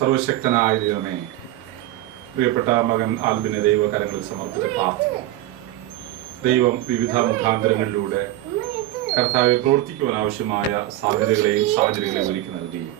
സർവശക്തനായ ദൈവമേ, പ്രിയപ്പെട്ട മകൻ ആൽബിനെ ദൈവകരങ്ങളിൽ സമർപ്പിച്ച പ്രാർത്ഥന ദൈവം വിവിധ മുഖാന്തരങ്ങളിലൂടെ കർത്താവെ പ്രവർത്തിക്കുവാൻ ആവശ്യമായ സാധ്യതകളെയും സാഹചര്യങ്ങളെയും ഒരുക്കി നൽകുകയും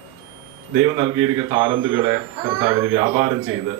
ദൈവം നൽകിയിരിക്കുന്ന താലന്തുകളെ കർത്താവിനെ വ്യാപാരം ചെയ്ത്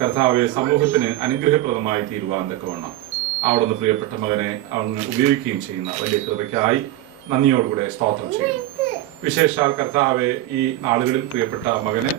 കർത്താവെ സമൂഹത്തിന് അനുഗ്രഹപ്രദമായി തീരുവാൻ തക്കവണ്ണം അവിടുന്ന് പ്രിയപ്പെട്ട മകനെ അവന് ഉപയോഗിക്കുകയും ചെയ്യുന്ന വലിയ കൃപയ്ക്കായി നന്ദിയോടുകൂടെ സ്തോത്രം ചെയ്യുന്നു. വിശേഷാൽ കർത്താവെ ഈ നാളുകളിൽ പ്രിയപ്പെട്ട മകന്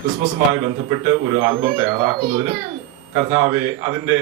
ക്രിസ്മസുമായി ബന്ധപ്പെട്ട് ഒരു ആൽബം തയ്യാറാക്കുന്നതിനും അതിന്റെ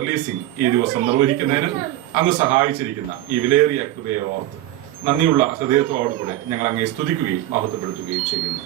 റിലീസിംഗ് ഈ ദിവസം നിർവഹിക്കുന്നതിനും അങ്ങ് സഹായിച്ചിരിക്കുന്ന ഈ വിലയേറിയ കൃപയെ ഓർത്ത് നന്ദിയുള്ള ഹൃദയത്തോടുകൂടെ ഞങ്ങൾ അങ്ങേ സ്തുതിക്കുകയും മഹത്വപ്പെടുത്തുകയും ചെയ്യുന്നു.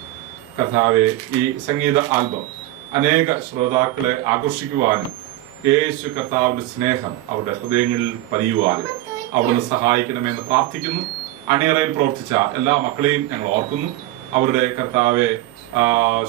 കർത്താവെ, ഈ സംഗീത ആൽബം അനേക ശ്രോതാക്കളെ ആകർഷിക്കുവാനും യേശു കർത്താവിന്റെ സ്നേഹം അവരുടെ ഹൃദയങ്ങളിൽ പതിയുവാനും അവിടുന്ന് സഹായിക്കണമെന്ന് പ്രാർത്ഥിക്കുന്നു. അണിയറയിൽ പ്രവർത്തിച്ച എല്ലാ മക്കളെയും ഞങ്ങൾ ഓർക്കുന്നു. അവരുടെ കർത്താവെ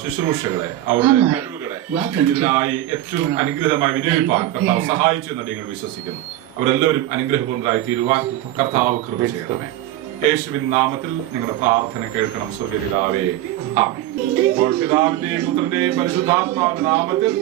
ശുശ്രൂഷകളെ, അവരുടെ കഴിവുകളെ ഇതിനായി ഏറ്റവും അനുഗ്രഹമായി വിനിയോഗിക്കാൻ കർത്താവ് സഹായിച്ചു എന്ന് ഞങ്ങൾ വിശ്വസിക്കുന്നു. അവരെല്ലാവരും അനുഗ്രഹപൂർണ്ണരായി തീരുവാൻ കർത്താവ് കൃപ ചെയ്യണമേ. യേശുവിൻ നാമത്തിൽ നിങ്ങളുടെ പ്രാർത്ഥന കേൾക്കണം സ്വർഗ്ഗപിതാവേ, ആമേൻ. ഇപ്പോൾ പിതാവിന്റെയും പുത്രന്റെയും പരിശുദ്ധാത്മാവിന്റെ നാമത്തിൽ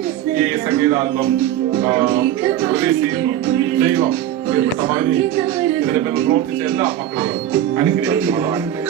ഈ സംഗീതാൽബം റിലീസ് ചെയ്യുന്നു. ദൈവം പ്രിയപ്പെട്ട മകനെ ഇതിനെ പിന്നിൽ പ്രവർത്തിച്ച എല്ലാ മക്കളെയും അനുഗ്രഹിക്കുവാനാകട്ടെ.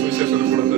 സുവിശേഷം കൊടുത്ത്